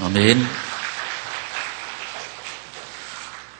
아멘.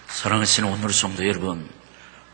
사랑하시는 오늘 성도 여러분,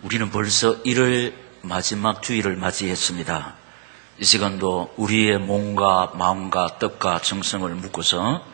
우리는 벌써 1월 마지막 주일을 맞이했습니다. 이 시간도 우리의 몸과 마음과 뜻과 정성을 묶어서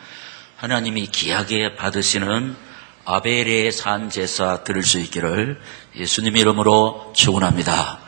하나님이 귀하게 받으시는 아벨의 산 제사 드릴 수 있기를 예수님 이름으로 축원합니다.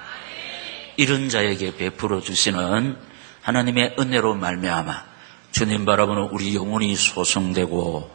이런 자에게 베풀어 주시는 하나님의 은혜로 말미암아 주님 바라보는 우리 영혼이 소성되고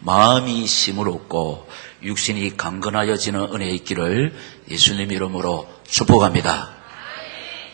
마음이 힘을 얻고 육신이 강건하여지는 은혜 있기를 예수님 이름으로 축복합니다.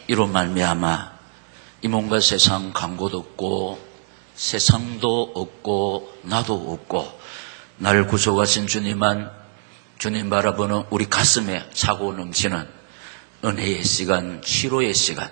이로 말미암아 이 몸과 세상 강고도 없고 세상도 없고 나도 없고 나를 구속하신 주님만 주님 바라보는 우리 가슴에 차고 넘치는 은혜의 시간, 치료의 시간,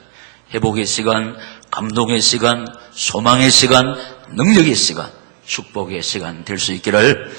회복의 시간, 감동의 시간, 소망의 시간, 능력의 시간, 축복의 시간 될 수 있기를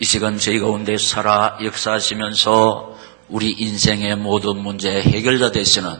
이 시간 저희 가운데 살아 역사하시면서 우리 인생의 모든 문제 해결자 되시는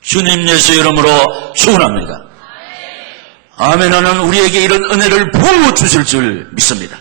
주님 예수 이름으로 축원합니다. 아멘. 하는 우리에게 이런 은혜를 부어 주실 줄 믿습니다.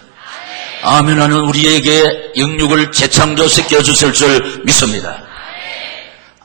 아멘. 하는 우리에게 영육을 재창조시켜 주실 줄 믿습니다.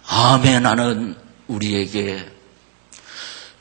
아멘. 하는 우리에게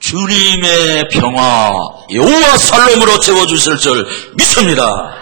주님의 평화 여호와 살롬으로 채워주실 줄 믿습니다.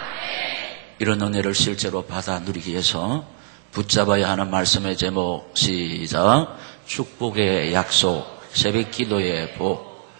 이런 은혜를 실제로 받아 누리기 위해서 붙잡아야 하는 말씀의 제목 시작. 축복의 약속, 새벽 기도의 복.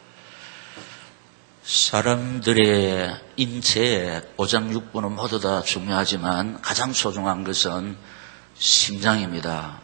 사람들의 인체에 5장 6부는 모두 다 중요하지만 가장 소중한 것은 심장입니다.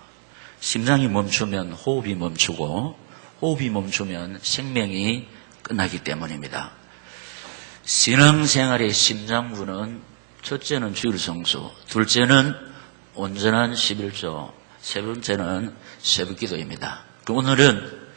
심장이 멈추면 호흡이 멈추고 호흡이 멈추면 생명이 끝나기 때문입니다. 신앙생활의 심장부는 첫째는 주일 성수, 둘째는 온전한 11조, 세 번째는 새벽기도입니다. 오늘은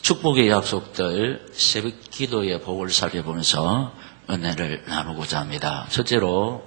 축복의 약속들 새벽기도의 복을 살펴보면서 은혜를 나누고자 합니다. 첫째로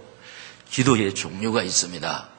기도의 종류가 있습니다.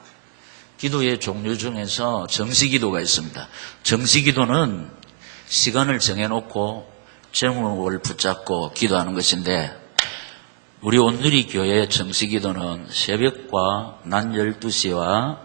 기도의 종류 중에서 정시기도가 있습니다. 정시기도는 시간을 정해놓고 제목을 붙잡고 기도하는 것인데 우리 온누리 교회의 정시기도는 새벽과 낮 12시와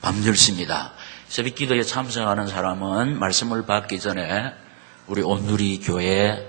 밤 10시입니다. 새벽기도에 참석하는 사람은 말씀을 받기 전에 우리 온누리 교회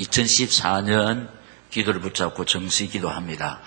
2014년 기도를 붙잡고 정시기도합니다.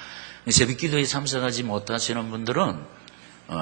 새벽기도에 참석하지 못하시는 분들은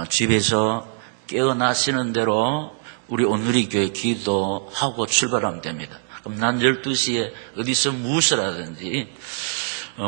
집에서 깨어나시는 대로 우리 온누리 교회 기도하고 출발하면 됩니다. 그럼 난 12시에 어디서 무엇을 하든지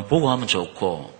보고 하면 좋고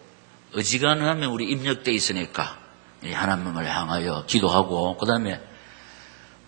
어지간하면 우리 입력돼 있으니까 하나님을 향하여 기도하고 그 다음에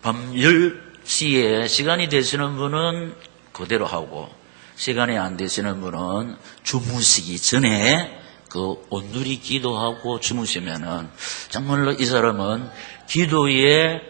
밤 10시에 시간이 되시는 분은 그대로 하고 시간이 안 되시는 분은 주무시기 전에 그 온누리 기도하고 주무시면은 정말로 이 사람은 기도의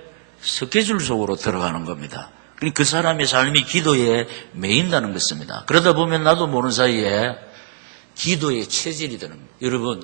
스케줄 속으로 들어가는 겁니다. 그러니까 그 사람의 삶이 기도에 매인다는 것입니다. 그러다 보면 나도 모르는 사이에 기도의 체질이 되는 거예요. 여러분,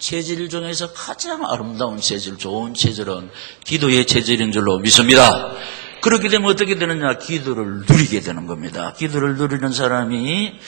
체질 중에서 가장 아름다운 체질, 좋은 체질은 기도의 체질인 줄로 믿습니다. 그렇게 되면 어떻게 되느냐? 기도를 누리게 되는 겁니다. 기도를 누리는 사람이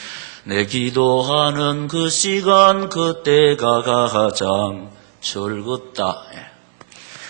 내 기도하는 그 시간 그때가 가장 즐겁다.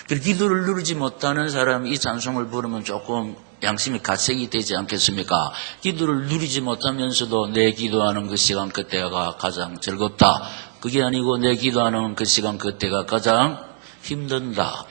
그 기도를 누리지 못하는 사람이 이 찬송을 부르면 조금 양심이 가책이 되지 않겠습니까? 기도를 누리지 못하면서도 내 기도하는 그 시간 그때가 가장 즐겁다. 그게 아니고 내 기도하는 그 시간 그때가 가장 힘든다.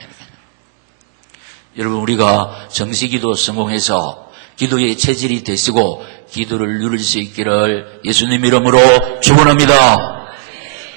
여러분, 우리가 정시기도 성공해서 기도의 체질이 되시고 기도를 누릴 수 있기를 예수님 이름으로 축원합니다.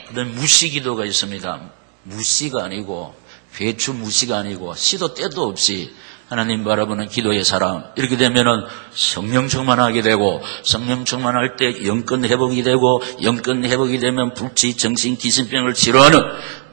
그다음에 무시기도가 있습니다. 무시가 아니고 배추 무시가 아니고 시도 때도 없이 하나님 바라보는 기도의 사람. 이렇게 되면은 성령 충만하게 되고 성령 충만할 때 영권 회복이 되고 영권 회복이 되면 불치 정신 기신병을 치료하는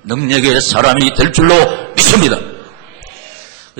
능력의 사람이 될 줄로 믿습니다.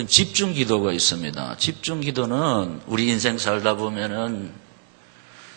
집중 기도가 있습니다. 집중 기도는 우리 인생 살다 보면은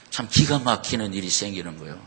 참 기가 막히는 일이 생기는 거예요.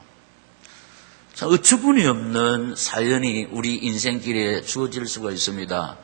참 어처구니 없는 사연이 우리 인생길에 주어질 수가 있습니다.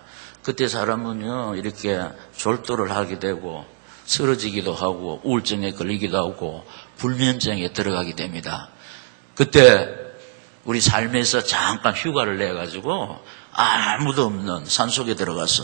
그때 사람은요 이렇게 졸도를 하게 되고 쓰러지기도 하고 우울증에 걸리기도 하고 불면증에 들어가게 됩니다. 그때 우리 삶에서 잠깐 휴가를 내가지고 아무도 없는 산속에 들어가서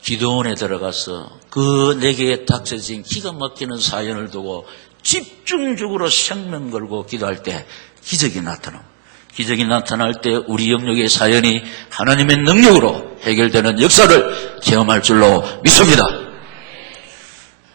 기도원에 들어가서 그 내게 닥쳐진 기가 막히는 사연을 두고 집중적으로 생명 걸고 기도할 때 기적이 나타납니다. 기적이 나타날 때 우리 영역의 사연이 하나님의 능력으로 해결되는 역사를 체험할 줄로 믿습니다.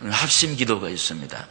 합심 기도가 있습니다.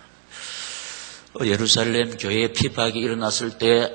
예루살렘 교회 핍박이 일어났을 때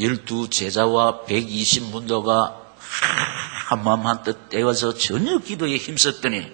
12제자와 120문도가 한마음 한뜻 떼어서 전혀 기도에 힘썼더니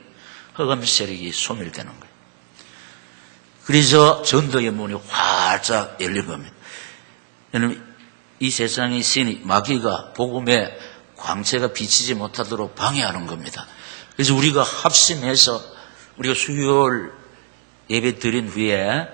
흑암 세력이 소멸되는 거예요. 그래서 전도의 문이 활짝 열린 겁니다. 여러분, 이 세상의 신이 마귀가 복음에 광채가 비치지 못하도록 방해하는 겁니다. 그래서 우리가 합심해서 우리가 수요일 예배 드린 후에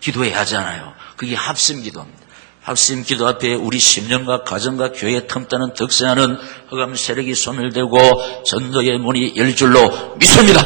기도해야 하잖아요. 그게 합심 기도입니다. 합심 기도 앞에 우리 심령과 가정과 교회에 틈타는 득세하는 흑암 세력이 소멸되고 전도의 문이 열릴 줄로 믿습니다.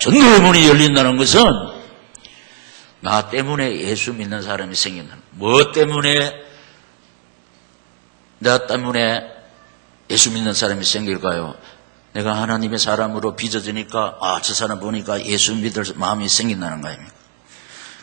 전도의 문이 열린다는 것은 나 때문에 예수 믿는 사람이 생긴다. 뭐 때문에 나 때문에 예수 믿는 사람이 생길까요? 내가 하나님의 사람으로 빚어지니까 저 사람 보니까 예수 믿을 마음이 생긴다는 거 아닙니까?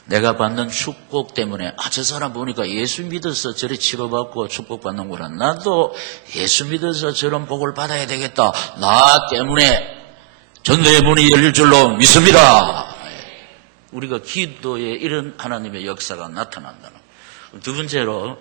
내가 받는 축복 때문에 저 사람 보니까 예수 믿어서 저리 치료받고 축복받는구나. 나도 예수 믿어서 저런 복을 받아야 되겠다. 나 때문에 전도의 문이 열릴 줄로 믿습니다. 우리가 기도에 이런 하나님의 역사가 나타난다는 거예요. 두 번째로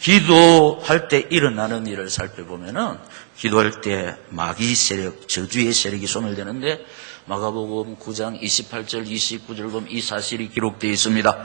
기도할 때 일어나는 일을 살펴보면은 기도할 때 마귀 세력, 저주의 세력이 소멸되는데 마가복음 9장 28절 29절 보면 이 사실이 기록되어 있습니다.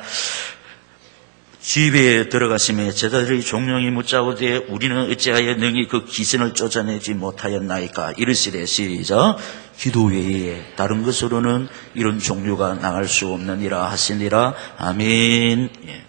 집에 들어가시며 제자들이 종용이 묻자오되 우리는 어찌하여 능히 그 귀신을 쫓아내지 못하였나이까 이르시되 시작 기도 외에 다른 것으로는 이런 종류가 나갈 수 없느니라 하시니라. 아멘. 예.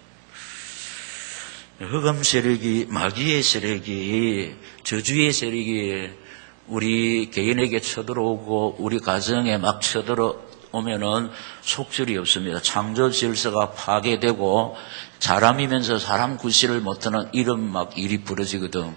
흑암 세력이 마귀의 세력이 저주의 세력이 우리 개인에게 쳐들어오고 우리 가정에 막 쳐들어오면은 속절이 없습니다. 창조 질서가 파괴되고 사람이면서 사람 구실을 못하는 이런 막 일이 벌어지거든.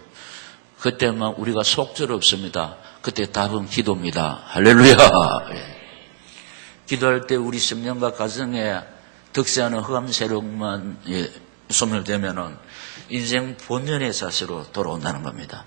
그때 막 우리가 속절 없습니다. 그때 답은 기도입니다. 할렐루야. 기도할 때 우리 심령과 가정에 득세하는 흑암 세력만 소멸되면은 인생 본연의 자세로 돌아온다는 겁니다.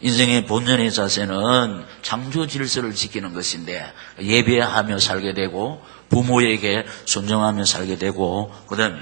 인생의 본연의 자세는 창조 질서를 지키는 것인데 예배하며 살게 되고 부모에게 순종하며 살게 되고 그다음에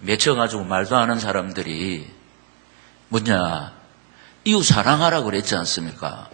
맺혀가지고 말도 안 하는 사람들이 뭐냐 이웃 사랑하라고 그랬지 않습니까?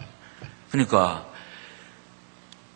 그러니까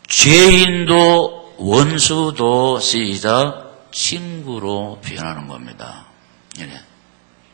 죄인도 원수도 시작 친구로 변하는 겁니다.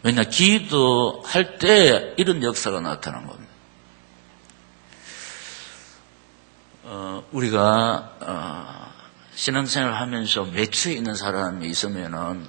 왜냐 기도할 때 이런 역사가 나타나는 겁니다. 우리가 신앙생활을 하면서 매초에 있는 사람이 있으면은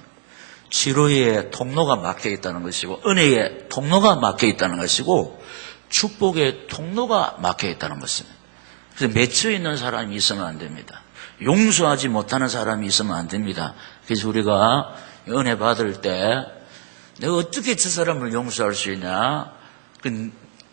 치료의 통로가 막혀 있다는 것이고 은혜의 통로가 막혀 있다는 것이고 축복의 통로가 막혀 있다는 것입니다. 그래서 매초에 있는 사람이 있으면 안 됩니다. 용서하지 못하는 사람이 있으면 안 됩니다. 그래서 우리가 은혜 받을 때 내가 어떻게 저 사람을 용서할 수 있냐?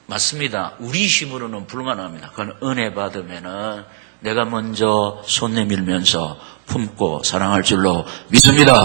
맞습니다. 우리 힘으로는 불가능합니다. 그건 은혜 받으면은 내가 먼저 손 내밀면서 품고 사랑할 줄로 믿습니다.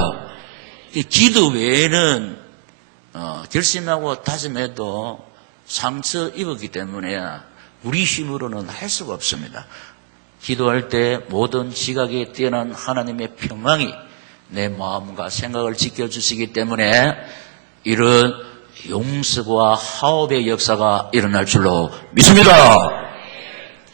이 기도 외에는 결심하고 다짐해도 상처 입었기 때문에 우리 힘으로는 할 수가 없습니다. 기도할 때 모든 지각에 뛰어난 하나님의 평강이 내 마음과 생각을 지켜주시기 때문에 이런 용서와 화합의 역사가 일어날 줄로 믿습니다.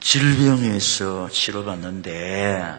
질병에서 치료받는데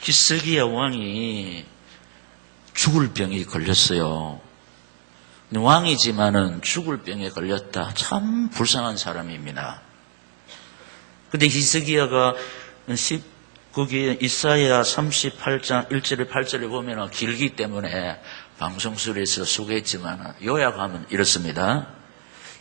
히스기야 왕이 죽을 병이 걸렸어요. 왕이지만은 죽을 병에 걸렸다. 참 불쌍한 사람입니다. 근데 히스기야가 거기 이사야 38장 1절에 8절에 보면 길기 때문에 방송술에서 소개했지만 요약하면 이렇습니다.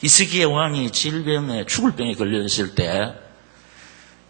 히스기야 왕이 질병에 죽을 병에 걸렸을 때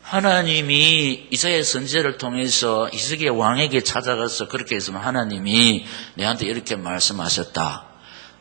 하나님이 이사야 선지자를 통해서 히스기야 왕에게 찾아가서 그렇게 했으면 하나님이 내한테 이렇게 말씀하셨다.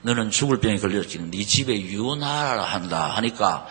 너는 죽을 병에 걸렸지. 네 집에 유언하라 한다 하니까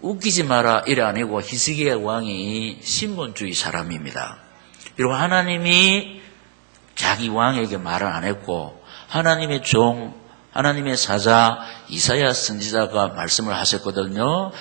웃기지 마라 이래 아니고 히스기야 왕이 신본주의 사람입니다. 그리고 하나님이 자기 왕에게 말을 안 했고 하나님의 종, 하나님의 사자 이사야 선지자가 말씀을 하셨거든요.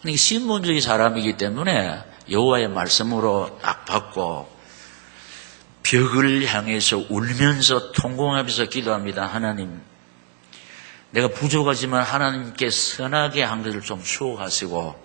그러니까 신본주의 사람이기 때문에 여호와의 말씀으로 딱 받고 벽을 향해서 울면서 통곡하면서 기도합니다. 하나님, 내가 부족하지만 하나님께 선하게 한 것을 좀 추억하시고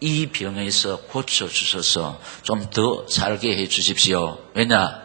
이 병에서 고쳐주셔서 좀 더 살게 해 주십시오. 왜냐?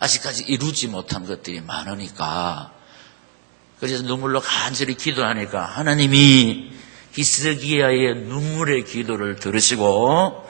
아직까지 이루지 못한 것들이 많으니까. 그래서 눈물로 간절히 기도하니까 하나님이 히스기야의 눈물의 기도를 들으시고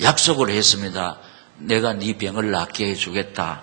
약속을 했습니다. 내가 네 병을 낫게 해주겠다.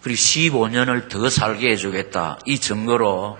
그리고 15년을 더 살게 해주겠다. 이 증거로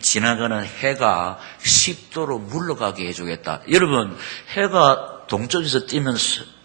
지나가는 해가 10도로 물러가게 해주겠다. 여러분, 해가 동쪽에서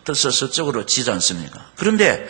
떠서 서쪽으로 지지 않습니까? 그런데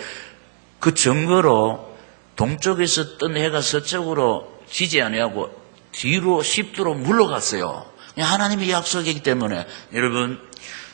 그 증거로 동쪽에서 뜬 해가 서쪽으로 지지 아니하고 뒤로 10도로 물러갔어요. 하나님의 약속이기 때문에 여러분,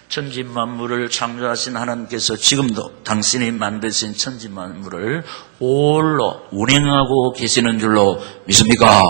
천지만물을 창조하신 하나님께서 지금도 당신이 만드신 천지만물을 홀로 운행하고 계시는 줄로 믿습니까?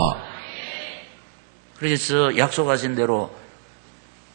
그래서 약속하신 대로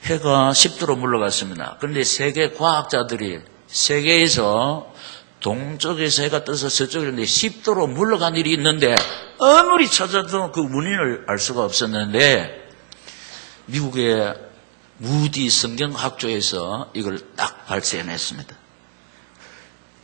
해가 10도로 물러갔습니다. 그런데 세계 과학자들이 세계에서 동쪽에서 해가 떠서 서쪽으로 10도로 물러간 일이 있는데 아무리 찾아도 그 원인을 알 수가 없었는데 미국의 무디 성경학조에서 이걸 딱 발견했습니다.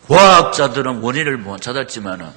과학자들은 원인을 못 찾았지만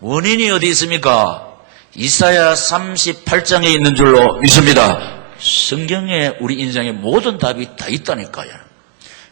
원인이 어디 있습니까? 이사야 38장에 있는 줄로 믿습니다. 성경에 우리 인생의 모든 답이 다 있다니까요.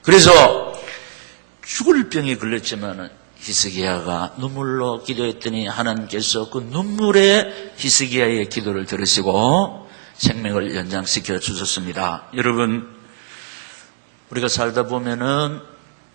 그래서 죽을 병에 걸렸지만 히스기야가 눈물로 기도했더니 하나님께서 그 눈물에 히스기야의 기도를 들으시고 생명을 연장시켜 주셨습니다. 여러분, 우리가 살다 보면은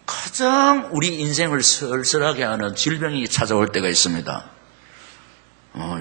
가장 우리 인생을 쓸쓸하게 하는 질병이 찾아올 때가 있습니다.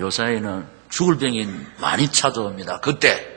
요사이는 죽을 병이 많이 찾아옵니다. 그때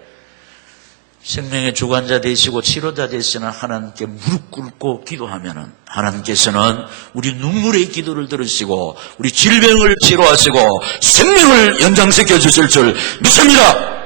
생명의 주관자 되시고 치료자 되시는 하나님께 무릎 꿇고 기도하면은 하나님께서는 우리 눈물의 기도를 들으시고 우리 질병을 치료하시고 생명을 연장시켜 주실 줄 믿습니다.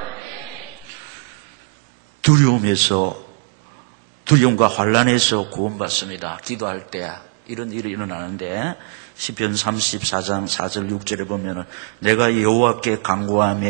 두려움과 환난에서 구원받습니다. 기도할 때 이런 일이 일어나는데 시편 34장 4절 6절에 보면은 내가 여호와께 간구하며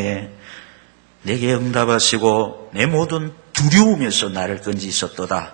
내게 응답하시고 내 모든 두려움에서 나를 건지셨도다.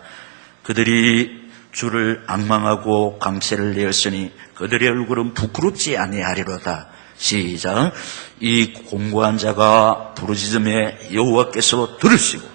그들이 주를 앙망하고 강세를 내었으니 그들의 얼굴은 부끄럽지 아니하리로다. 시작. 이 공고한 자가 부르짖음에 여호와께서 들으시고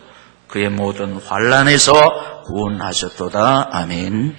그의 모든 환난에서 구원하셨도다. 아멘.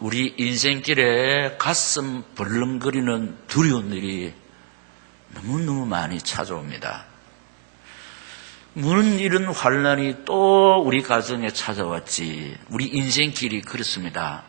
우리 인생길에 가슴 벌렁거리는 두려운 일이 너무너무 많이 찾아옵니다. 무슨 이런 환난이 또 우리 가정에 찾아왔지. 우리 인생길이 그렇습니다.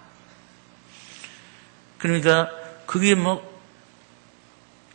그러니까 그게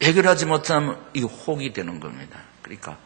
해결하지 못하면 이게 혹이 되는 겁니다. 그러니까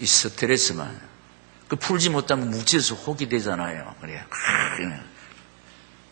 이 스트레스만 풀지 못하면 뭉쳐서 혹이 되잖아요. 그래,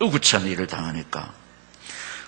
의구찬 일을 당하니까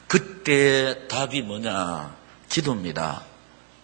그때 답이 뭐냐? 기도입니다.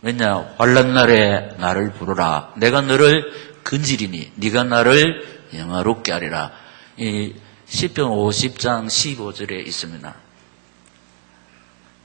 왜냐? 환난 날에 나를 부르라. 내가 너를 건지리니 네가 나를 영화롭게 하리라. 이 시편 50장 15절에 있습니다.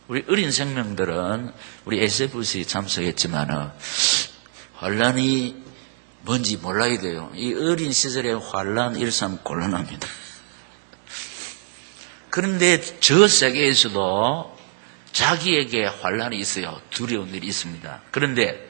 우리 어린 생명들은 우리 SFC 참석했지만 환난이 뭔지 몰라야 돼요. 이 어린 시절에 환난 일삼 곤란합니다. 그런데 저 세계에서도 자기에게 환난이 있어요. 두려운 일이 있습니다. 그런데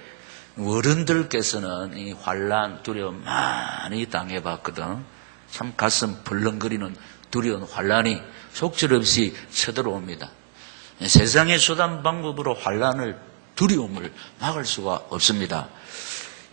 어른들께서는 이 환난, 두려움 많이 당해봤거든. 참 가슴 벌렁거리는 두려운 환난이 속절없이 쳐들어옵니다. 세상의 수단 방법으로 환난을, 두려움을 막을 수가 없습니다.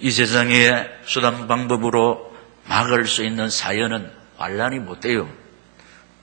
이 세상의 수단 방법으로 막을 수 있는 사연은 환란이 못 돼요.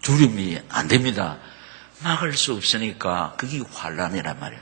두려움이 안 됩니다. 막을 수 없으니까 그게 환란이란 말이에요.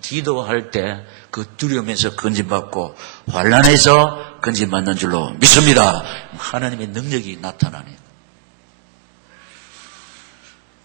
기도할 때 그 두려움에서 건진받고 환란에서 건진받는 줄로 믿습니다. 하나님의 능력이 나타나네요.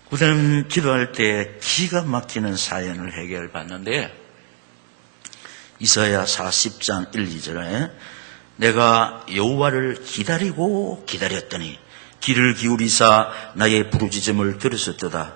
우선 기도할 때 기가 막히는 사연을 해결받는데 이사야 40장 1, 2절에 내가 여호와를 기다리고 기다렸더니 귀를 기울이사 나의 부르짖음을 들으셨도다.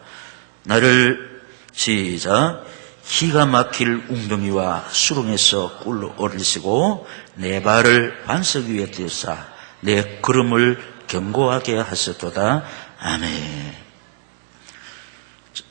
나를 시작 기가 막힐 웅덩이와 수렁에서 끌어올리시고 내 발을 반석 위에 띄우사 내 걸음을 견고하게 하셨도다. 아멘.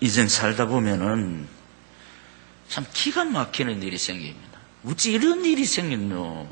인생 살다 보면은 참 기가 막히는 일이 생깁니다. 어찌 이런 일이 생겼노?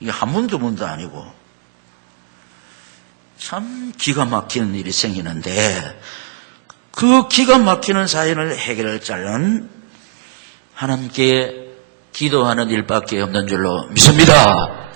이게 한 번, 두 번도 아니고 참 기가 막히는 일이 생기는데 그 기가 막히는 사연을 해결할 자는 하나님께 기도하는 일밖에 없는 줄로 믿습니다.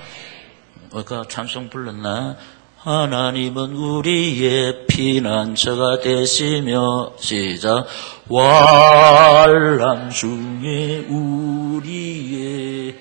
아까 찬송 불렀나? 하나님은 우리의 피난처가 되시며 시작 환난 중에 우리의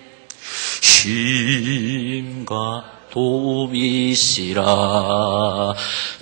힘과 도움이시라.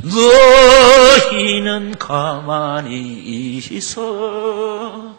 너희는 가만히 있어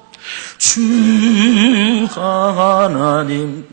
주가 하나님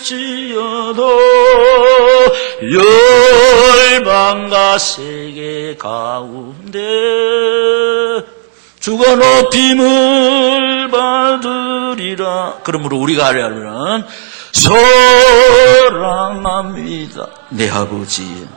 알지어도 열방과 세계 가운데 주가 높임을 받으리라. 그러므로 우리가 하려면 사랑합니다 내 아버지,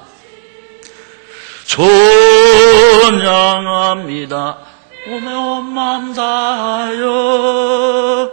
찬양합니다 오매 온 마음 다하여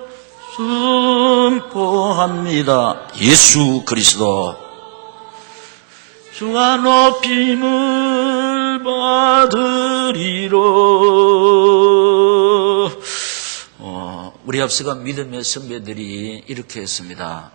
선포합니다 예수 그리스도. 주가 높임을 받으리로. 우리 앞서가 믿음의 선배들이 이렇게 했습니다.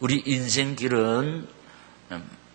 우리 인생길은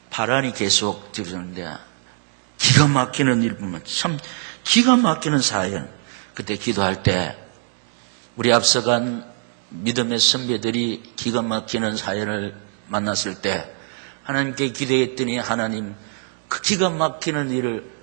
바람이 계속 들었는데 기가 막히는 일 보면 참 기가 막히는 사연. 그때 기도할 때 우리 앞서간 믿음의 선배들이 기가 막히는 사연을 만났을 때 하나님께 기도했더니 하나님 그 기가 막히는 일을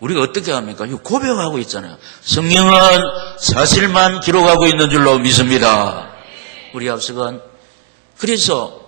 우리가 어떻게 합니까? 이거 고백하고 있잖아요. 성경은 사실만 기록하고 있는 줄로 믿습니다. 우리 앞서간 그래서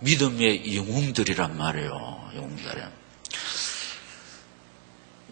믿음의 영웅들이란 말이에요. 영웅들.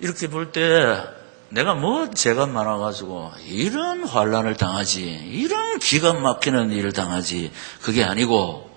이렇게 볼 때 내가 뭐 죄가 많아가지고 이런 환난을 당하지, 이런 기가 막히는 일을 당하지, 그게 아니고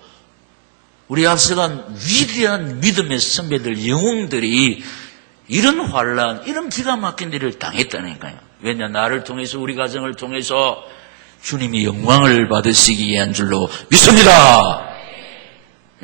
우리 앞서간 위대한 믿음의 선배들, 영웅들이 이런 환난, 이런 기가 막힌 일을 당했다니까요. 왜냐, 나를 통해서, 우리 가정을 통해서 주님이 영광을 받으시기 위한 줄로 믿습니다.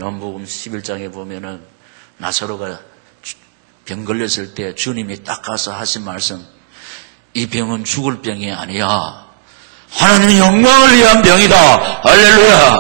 요한복음 11장에 보면은 나사로가 병 걸렸을 때 주님이 딱 가서 하신 말씀, 이 병은 죽을 병이 아니야. 하나님의 영광을 위한 병이다. 할렐루야.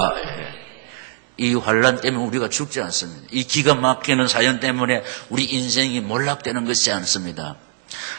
이 환난 때문에 우리가 죽지 않습니다. 이 기가 막히는 사연 때문에 우리 인생이 몰락되는 것이 않습니다.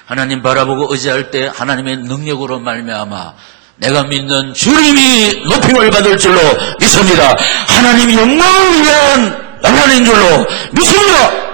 하나님 바라보고 의지할 때 하나님의 능력으로 말미암아 내가 믿는 주님이 높임을 받을 줄로 믿습니다. 하나님 영광을 위한 나라인 줄로 믿습니다.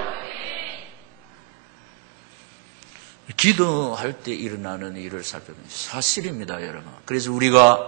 기도할 때 일어나는 일을 살펴보면 사실입니다, 여러분. 그래서 우리가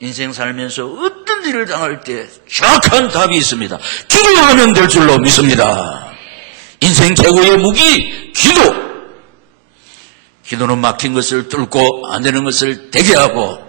인생 살면서 어떤 일을 당할 때 정확한 답이 있습니다. 기도하면 될 줄로 믿습니다. 인생 최고의 무기, 기도. 기도는 막힌 것을 뚫고 안 되는 것을 되게 하고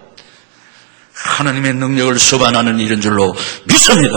하나님의 능력을 수반하는 일인 줄로 믿습니다.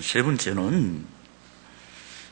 세 번째는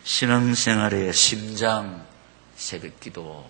신앙생활의 심장, 새벽기도.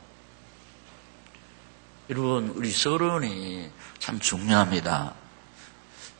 여러분, 우리 서론이 참 중요합니다.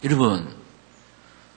여러분,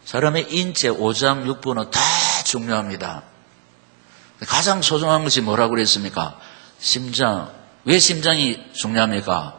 사람의 인체 5장 6부는 다 중요합니다. 가장 소중한 것이 뭐라고 그랬습니까? 심장. 왜 심장이 중요합니까?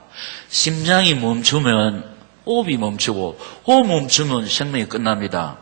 심장이 멈추면 호흡이 멈추고, 호흡 멈추면 생명이 끝납니다.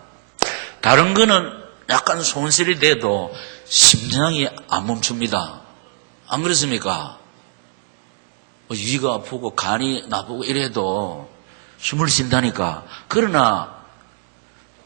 다른 거는 약간 손실이 돼도 심장이 안 멈춥니다. 안 그렇습니까? 위가 아프고 간이 나쁘고 이래도 숨을 쉰다니까. 그러나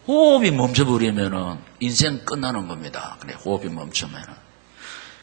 호흡이 멈춰버리면은 인생 끝나는 겁니다. 그래, 호흡이 멈추면은.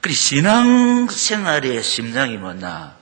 그래, 신앙생활의 심장이 뭐냐?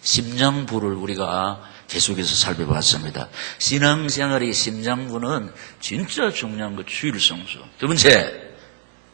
심장부를 우리가 계속해서 살펴봤습니다. 신앙생활의 심장부는 진짜 중요한 거 주일 성수. 두 번째,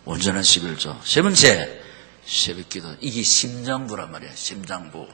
온전한 11조. 세 번째, 새벽기도. 이게 심장부란 말이에요. 심장부.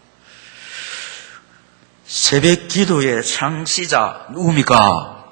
새벽기도의 창시자 누굽니까?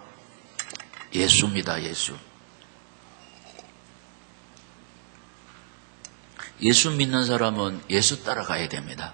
예수입니다. 예수. 예수 믿는 사람은 예수 따라가야 됩니다.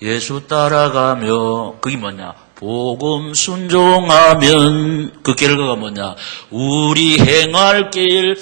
예수 따라가며 그게 뭐냐? 복음 순종하면 그 결과가 뭐냐? 우리 행할 길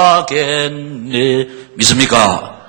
환하겠네. 믿습니까?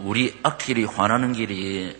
우리 앞길이 환하는 길이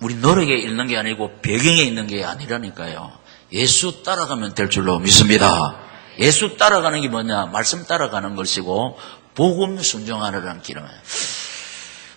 우리 노력에 있는 게 아니고 배경에 있는 게 아니라니까요. 예수 따라가면 될 줄로 믿습니다. 예수 따라가는 게 뭐냐? 말씀 따라가는 것이고 복음 순종하라는 길은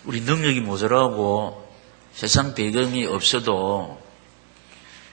우리 능력이 모자라고 세상 배경이 없어도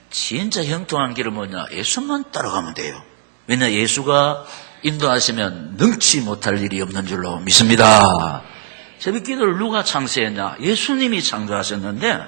진짜 형통한 길은 뭐냐? 예수만 따라가면 돼요. 왜냐? 예수가 인도하시면 능치 못할 일이 없는 줄로 믿습니다. 새벽기도를 누가 창세했냐? 예수님이 창조하셨는데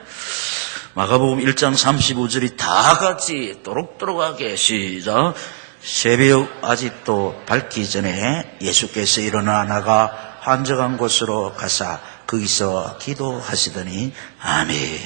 마가복음 1장 35절이 다 같이 또록또록하게 시작. 새벽 아직도 밝기 전에 예수께서 일어나 나가 한적한 곳으로 가사 거기서 기도하시더니 아멘.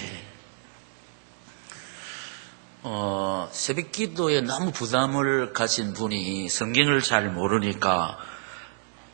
새벽 기도에 너무 부담을 가진 분이 성경을 잘 모르니까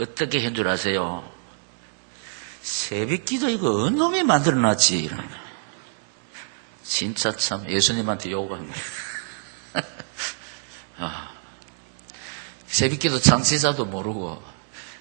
어떻게 한 줄 아세요? 새벽 기도 이거 어느 놈이 만들어놨지? 이러는 거예요. 진짜 참 예수님한테 욕하는 거예요. 새벽 기도 창시자도 모르고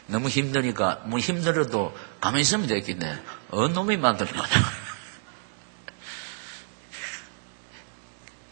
너무 힘드니까 뭐 힘들어도 가만히 있으면 되겠네. 어느 놈이 만든 거냐.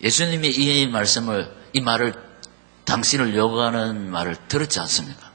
예수님이 이 말을 당신을 요구하는 말을 들었지 않습니까?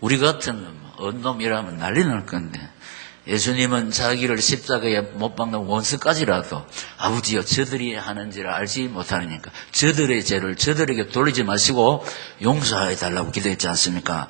우리 같은 어느 놈이라면 난리 날 건데 예수님은 자기를 십자가에 못 박는 원수까지라도 아버지여 저들이 하는지를 알지 못하니까 저들의 죄를 저들에게 돌리지 마시고 용서해 달라고 기도했지 않습니까?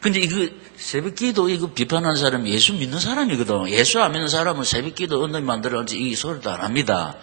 근데 이거 새벽기도 이거 비판하는 사람이 예수 믿는 사람이거든. 예수 안 믿는 사람은 새벽기도 어느 만들었는지 이 소리도 안 합니다.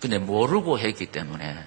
근데 모르고 했기 때문에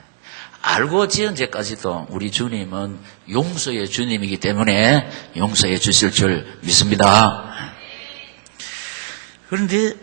알고 지은 죄까지도 우리 주님은 용서의 주님이기 때문에 용서해 주실 줄 믿습니다. 그런데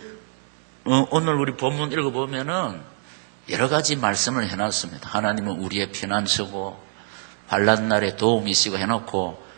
오늘 우리 본문 읽어보면은 여러 가지 말씀을 해놨습니다. 하나님은 우리의 피난처고 환난 날에 도움이시고 해놓고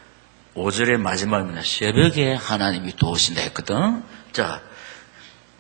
5절의 마지막입니다. 새벽에 하나님이 도우신다 했거든. 자,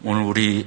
오늘 우리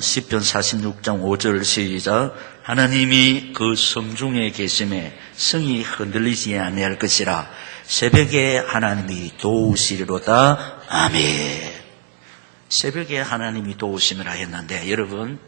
시편 46장 5절 시작. 하나님이 그 성중에 계심에 성이 흔들리지 아니할 것이라. 새벽에 하나님이 도우시리로다. 아멘. 새벽에 하나님이 도우심이라 했는데 여러분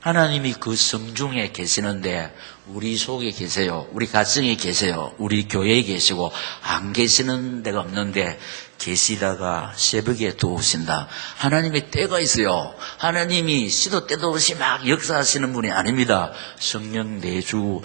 하나님이 그 성중에 계시는데 우리 속에 계세요. 우리 가정에 계세요. 우리 교회에 계시고 안 계시는 데가 없는데 계시다가 새벽에 도우신다. 하나님의 때가 있어요. 하나님이 시도 때도 없이 막 역사하시는 분이 아닙니다. 성령 내주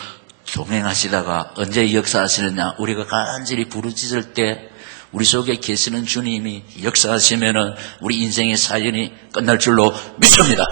동행하시다가 언제 역사하시느냐? 우리가 간절히 부르짖을 때 우리 속에 계시는 주님이 역사하시면은 우리 인생의 사연이 끝날 줄로 믿습니다.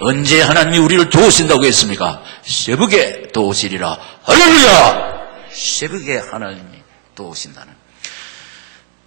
언제 하나님이 우리를 도우신다고 했습니까? 새벽에 도우시리라. 할렐루야! 새벽에 하나님이 도우신다는.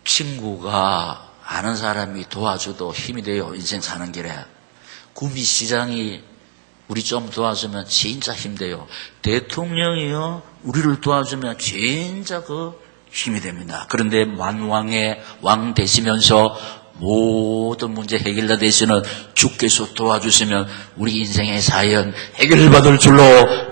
친구가 아는 사람이 도와줘도 힘이 돼요. 인생 사는 길에. 구미시장이 우리 좀 도와주면 진짜 힘돼요. 대통령이요 우리를 도와주면 진짜 힘이 됩니다. 그런데 만왕의 왕 되시면서 모든 문제 해결다 되시는 주께서 도와주시면 우리 인생의 사연 해결받을 줄로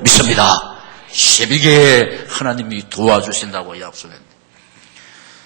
믿습니다. 새벽에 하나님이 도와주신다고 약속했는데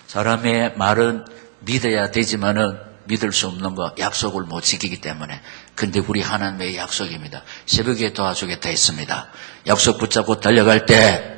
사람의 말은 믿어야 되지만은 믿을 수 없는 거 약속을 못 지키기 때문에 근데 우리 하나님의 약속입니다. 새벽에 도와주겠다 했습니다. 약속 붙잡고 달려갈 때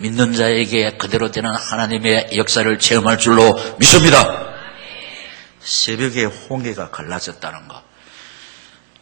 믿는 자에게 그대로 되는 하나님의 역사를 체험할 줄로 믿습니다. 새벽에 홍해가 갈라졌다는 거.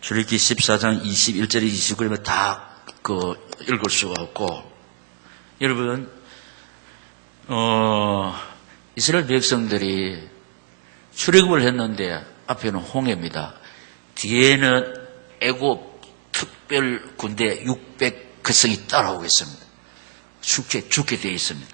출애굽기 14장 21절에 29절에 다 읽을 수가 없고, 여러분, 이스라엘 백성들이 출애굽을 했는데 앞에는 홍해입니다. 뒤에는 애굽 특별 군대 600 그성이 따라오고 있습니다. 죽게 되어 있습니다.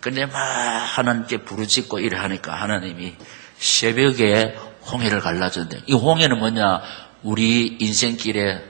그런데 막 하나님께 부르짖고 이래 하니까 하나님이 새벽에 홍해를 갈라졌는데, 이 홍해는 뭐냐? 우리 인생길의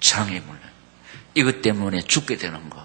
장애물. 이것 때문에 죽게 되는 거.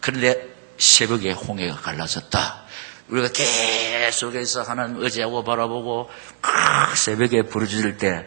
그런데 새벽에 홍해가 갈라졌다. 우리가 계속해서 하나님 의지하고 바라보고 새벽에 부르짖을 때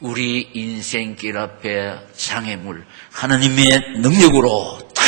우리 인생길 앞에 장애물, 하나님의 능력으로 다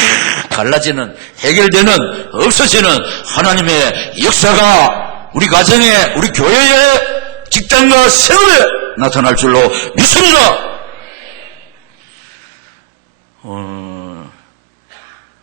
갈라지는, 해결되는, 없어지는 하나님의 역사가 우리 가정에, 우리 교회에, 직장과 생활에 나타날 줄로 믿습니다.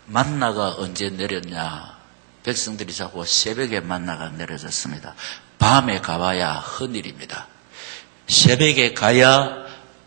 만나가 언제 내렸냐? 백성들이 자꾸 새벽에 만나가 내려졌습니다. 밤에 가봐야 헌일입니다. 새벽에 가야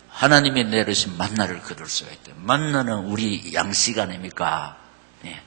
하나님이 내리신 만나를 거둘 수가 있대요. 만나는 우리 양식 아닙니까? 네.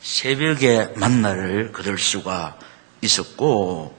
새벽에 만나를 거둘 수가 있었고,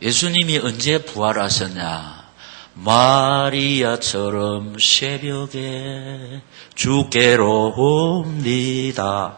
예수님이 언제 부활하셨냐? 마리아처럼 새벽에 주께로 옵니다.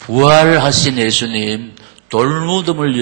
부활하신 예수님, 돌무덤을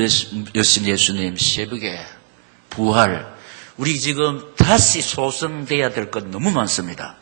여신 예수님, 새벽에 부활. 우리 지금 다시 소성돼야 될 것 너무 많습니다.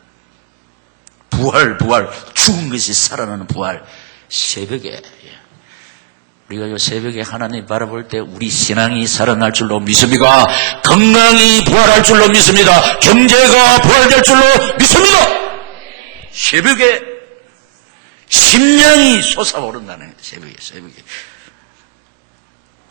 부활, 죽은 것이 살아나는 부활. 새벽에. 우리가 이 새벽에 하나님 바라볼 때 우리 신앙이 살아날 줄로 믿습니다. 건강이 부활할 줄로 믿습니다. 경제가 부활될 줄로 믿습니다. 새벽에 심령이 솟아오른다네. 새벽에.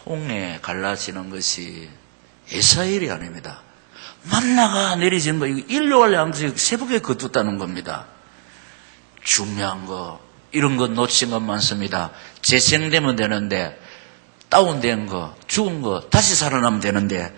홍해 갈라지는 것이 에사일이 아닙니다. 만나가 내리지는 거, 이거 일요일 양식 새벽에 거뒀다는 겁니다. 중요한 거, 이런 거 놓친 것 많습니다. 재생되면 되는데, 다운된 거, 죽은 거, 다시 살아나면 되는데,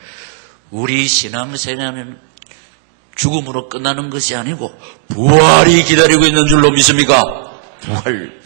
우리 신앙생활은 죽음으로 끝나는 것이 아니고, 부활이 기다리고 있는 줄로 믿습니까?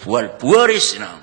부활의 신앙.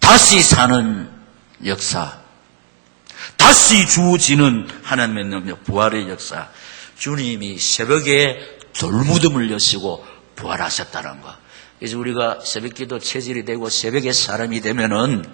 다시 사는 역사. 다시 주어지는 하나님의 능력, 부활의 역사. 주님이 새벽에 돌무덤을 여시고 부활하셨다는 거. 그래서 우리가 새벽기도 체질이 되고 새벽에 사람이 되면은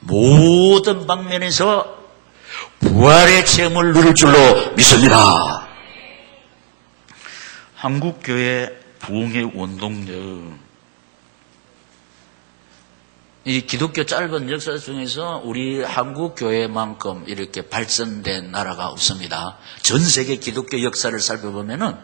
모든 방면에서 부활의 체험을 누릴 줄로 믿습니다. 한국교회 부흥의 원동력. 이 기독교 짧은 역사 중에서 우리 한국교회만큼 이렇게 발전된 나라가 없습니다. 전 세계 기독교 역사를 살펴보면은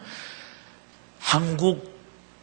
한국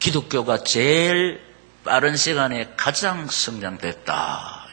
기독교가 제일 빠른 시간에 가장 성장됐다.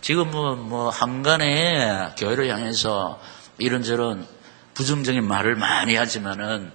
지금은 한간에 교회를 향해서 이런저런 부정적인 말을 많이 하지만은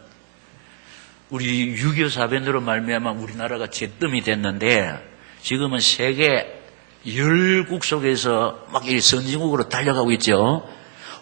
우리 6.25 사변으로 말미암아 우리나라가 제뜸이 됐는데 지금은 세계 10국 속에서 막 이 선진국으로 달려가고 있죠.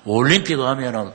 올림픽 하면은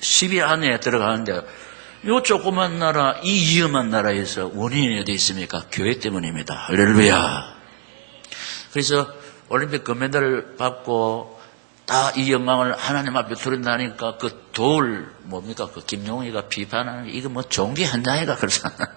10위 안에 들어가는데 요 조그만 나라, 이 위험한 나라에서 원인이 어디 있습니까? 교회 때문입니다. 할렐루야. 그래서 올림픽 금메달을 받고 다 이 영광을 하나님 앞에 드린다니까 그 돌 뭡니까? 그 김용희가 비판하는 이거 뭐 종기 한장이가 그러잖아요.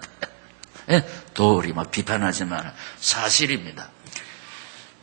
예? 돌이 막 비판하지만 사실입니다.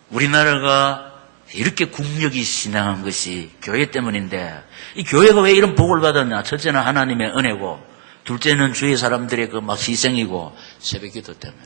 우리나라가 이렇게 국력이 신앙한 것이 교회 때문인데 이 교회가 왜 이런 복을 받았냐? 첫째는 하나님의 은혜고 둘째는 주위 사람들의 그 막 희생이고 새벽기도 때문에.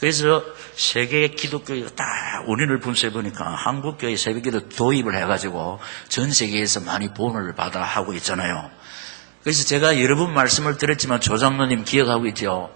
그래서 세계 기독교가 다 원인을 분석해 보니까 한국교회 새벽기도 도입을 해가지고 전 세계에서 많이 본을 받아 하고 있잖아요. 그래서 제가 여러 번 말씀을 드렸지만 조장로님 기억하고 있죠?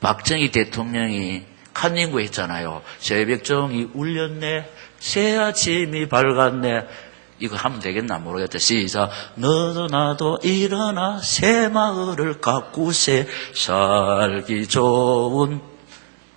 박정희 대통령이 칸닝구 했잖아요. 새벽종이 울렸네, 새 아침이 밝았네. 이거 하면 되겠나 모르겠다. 시작. 너도 나도 일어나 새 마을을 가꾸세. 살기 좋은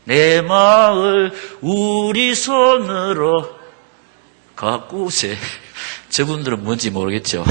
내 마을 우리 손으로 가꾸세. 저분들은 뭔지 모르겠죠.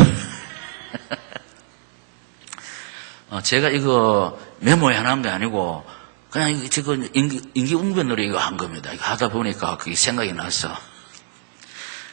제가 이거 메모해 놓은 게 아니고 그냥 지금 임기응변으로 이거 한 겁니다. 이거 하다 보니까 그게 생각이 났어.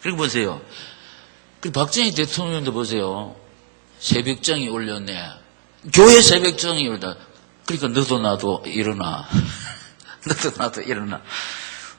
그리고 보세요. 그 박정희 대통령도 보세요. 새벽정이 올렸네. 교회 새벽정이 올렸다. 그러니까 너도 나도 일어나. 너도 나도 일어나.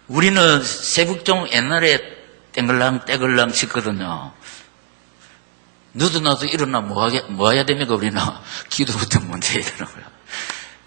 우리는 새벽정 옛날에 땡글랑 떼글랑 쳤거든요. 너도 나도 일어나 뭐 해야 됩니까 우리는? 기도부터 먼저 일어나고요.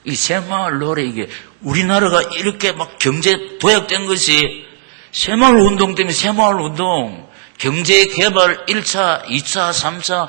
이 새마을 노래 이게 우리나라가 이렇게 막 경제 도약된 것이 새마을 운동 때문에 새마을 운동 경제 개발 1차, 2차, 3차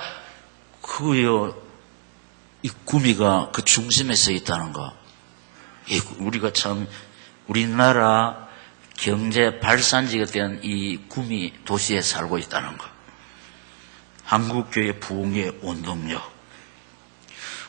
그거요. 이 구미가 그 중심에 서 있다는 거. 우리가 참 우리나라 경제 발산지가 된 이 구미 도시에 살고 있다는 거. 한국교회 부흥의 원동력.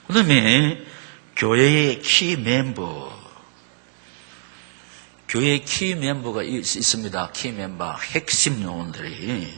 그 다음에 교회의 키 멤버. 교회 키 멤버가 있습니다. 키 멤버, 핵심 요원들이.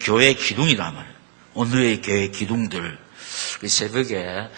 교회 기둥이란 말이에요. 오늘의 교회 기둥들. 새벽에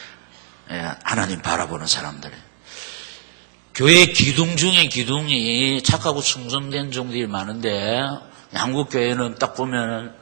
하나님 바라보는 사람들. 교회 기둥 중에 기둥이 착하고 충성된 종들이 많은데, 한국교회는 딱 보면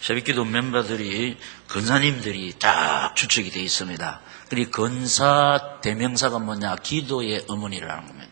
새벽기도 멤버들이, 권사님들이 딱 주축이 되어 있습니다. 그리고 권사 대명사가 뭐냐? 기도의 어머니라는 겁니다.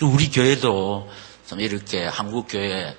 우리 교회도 이렇게 한국교회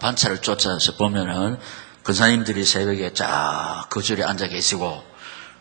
반차를 쫓아서 보면은 권사님들이 새벽에 쫙 그 줄에 앉아 계시고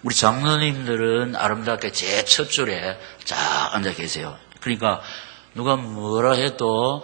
우리 장로님들은 아름답게 제 첫 줄에 쫙 앉아 계세요. 그러니까 누가 뭐라 해도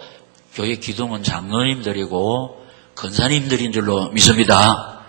교회 기둥은 장로님들이고 권사님들인 줄로 믿습니다.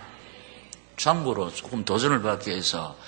참고로 조금 도전을 받기 위해서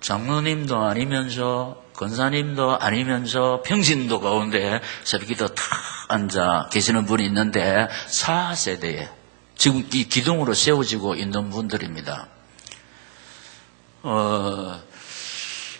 장로님도 아니면서 권사님도 아니면서 평신도 가운데 새벽기도 탁 앉아 계시는 분이 있는데 4세대에 지금 이 기둥으로 세워지고 있는 분들입니다.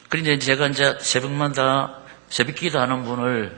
그런데 제가 이제 새벽마다 새벽기도 하는 분을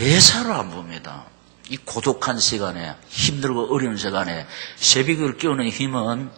예사로 안 봅니다. 이 고독한 시간에 힘들고 어려운 시간에 새벽을 깨우는 힘은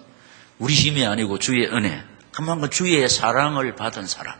우리 힘이 아니고 주의 은혜. 그만큼 주의 사랑을 받은 사람.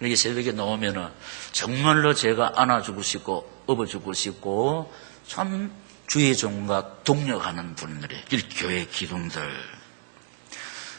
이렇게 새벽에 나오면은 정말로 제가 안아주고 싶고 업어주고 싶고 참 주의 종과 동력하는 분들이 교회 기둥들.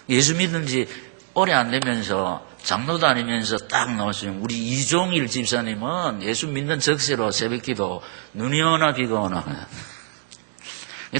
예수 믿은 지 오래 안 되면서 장로도 아니면서 딱 나오시면 우리 이종일 집사님은 예수 믿는 적세로 새벽기도 눈이 오나 비가 오나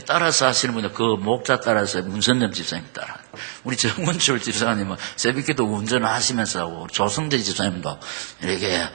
따라서 하시는 분들 그 목자 따라서 문선점 집사님 따라 우리 정문철 집사님은 새벽기도 운전하시면서 하고 조성대 집사님도 이렇게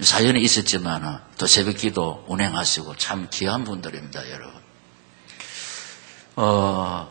사연이 있었지만 또 새벽기도 운행하시고 참 귀한 분들입니다, 여러분.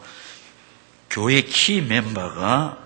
교회 키 멤버가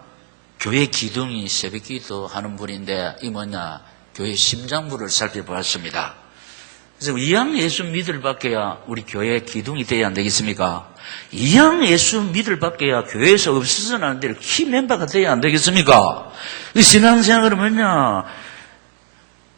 교회 기둥이 새벽기도 하는 분인데 이 뭐냐 교회 심장부를 살펴보았습니다. 그래서 이왕 예수 믿을 밖에야 우리 교회 기둥이 돼야 안 되겠습니까? 이왕 예수 믿을 밖에야 교회에서 없어서는 안 될 키 멤버가 돼야 안 되겠습니까? 이 신앙생활은 뭐냐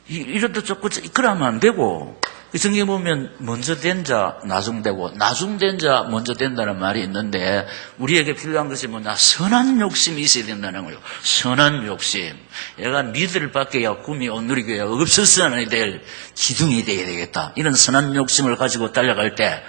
이렇다 자꾸 그러면 안 되고 성경에 보면 먼저 된 자 나중되고 나중된 자 먼저 된다는 말이 있는데 우리에게 필요한 것이 뭐냐 선한 욕심이 있어야 된다는 거예요. 선한 욕심. 얘가 믿을 밖에야 꿈이 오늘이교회 없어서는 될 기둥이 되어야 되겠다. 이런 선한 욕심을 가지고 달려갈 때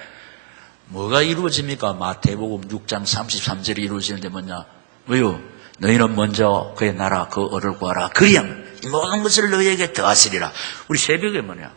뭐가 이루어집니까? 마태복음 6장 33절이 이루어지는데 뭐냐 왜요? 너희는 먼저 그의 나라 그 을을 구하라. 그리하면 이 모든 것을 너희에게 더하시리라. 우리 새벽에 뭐냐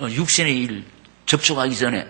육신의 일 접촉하기 전에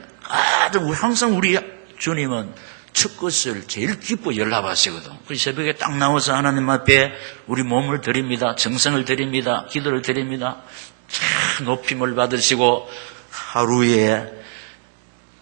항상 우리 주님은 첫 것을 제일 기뻐 연락하시거든. 그래서 새벽에 딱 나와서 하나님 앞에 우리 몸을 드립니다. 정성을 드립니다. 기도를 드립니다. 참 높임을 받으시고 하루에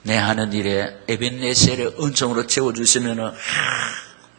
내 하는 일에 에벤네셀의 은총으로 채워주시면은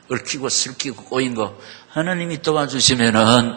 얽히고 슬키고 꼬인 거 하나님이 도와주시면은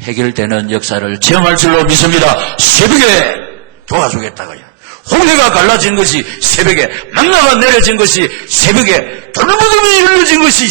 해결되는 역사를 체험할 줄로 믿습니다. 새벽에 도와주겠다고요. 홍해가 갈라진 것이 새벽에, 만나가 내려진 것이 새벽에, 돌무덤이 열려진 것이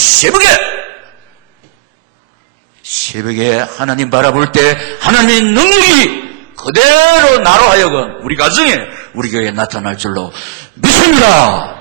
새벽에 하나님 바라볼 때 하나님의 능력이 그대로 나로 하여금 우리 가정에, 우리 교회에 나타날 줄로 믿습니다.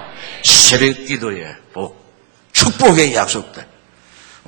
새벽 기도의 복, 축복의 약속들.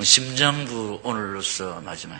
심장부 오늘로서 마지막.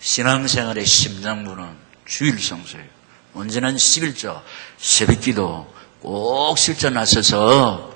신앙생활의 심장부는 주일 성수예요. 언제는 11조 새벽 기도 꼭 실천하셔서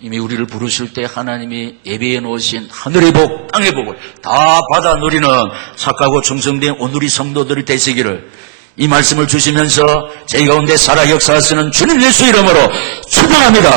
이미 우리를 부르실 때 하나님이 예비해 놓으신 하늘의 복, 땅의 복을 다 받아 누리는 착하고 충성된 오늘의 성도들이 되시기를 이 말씀을 주시면서 저희 가운데 살아 역사하시는 주님 예수 이름으로 축복합니다.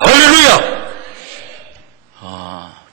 할렐루야.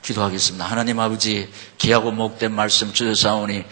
기도하겠습니다. 하나님 아버지, 귀하고 목된 말씀 주셔사오니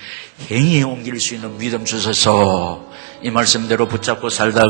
행위에 옮길 수 있는 믿음 주셔서 이 말씀대로 붙잡고 살다가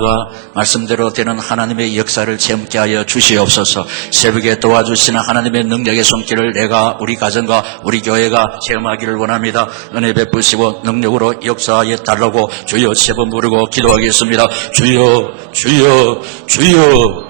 말씀대로 되는 하나님의 역사를 체험케 하여 주시옵소서. 새벽에 도와주시는 하나님의 능력의 손길을 내가, 우리 가정과 우리 교회가 체험하기를 원합니다. 은혜 베푸시고 능력으로 역사하여 달라고 주여 세 번 부르고 기도하겠습니다. 주여, 주여, 주여.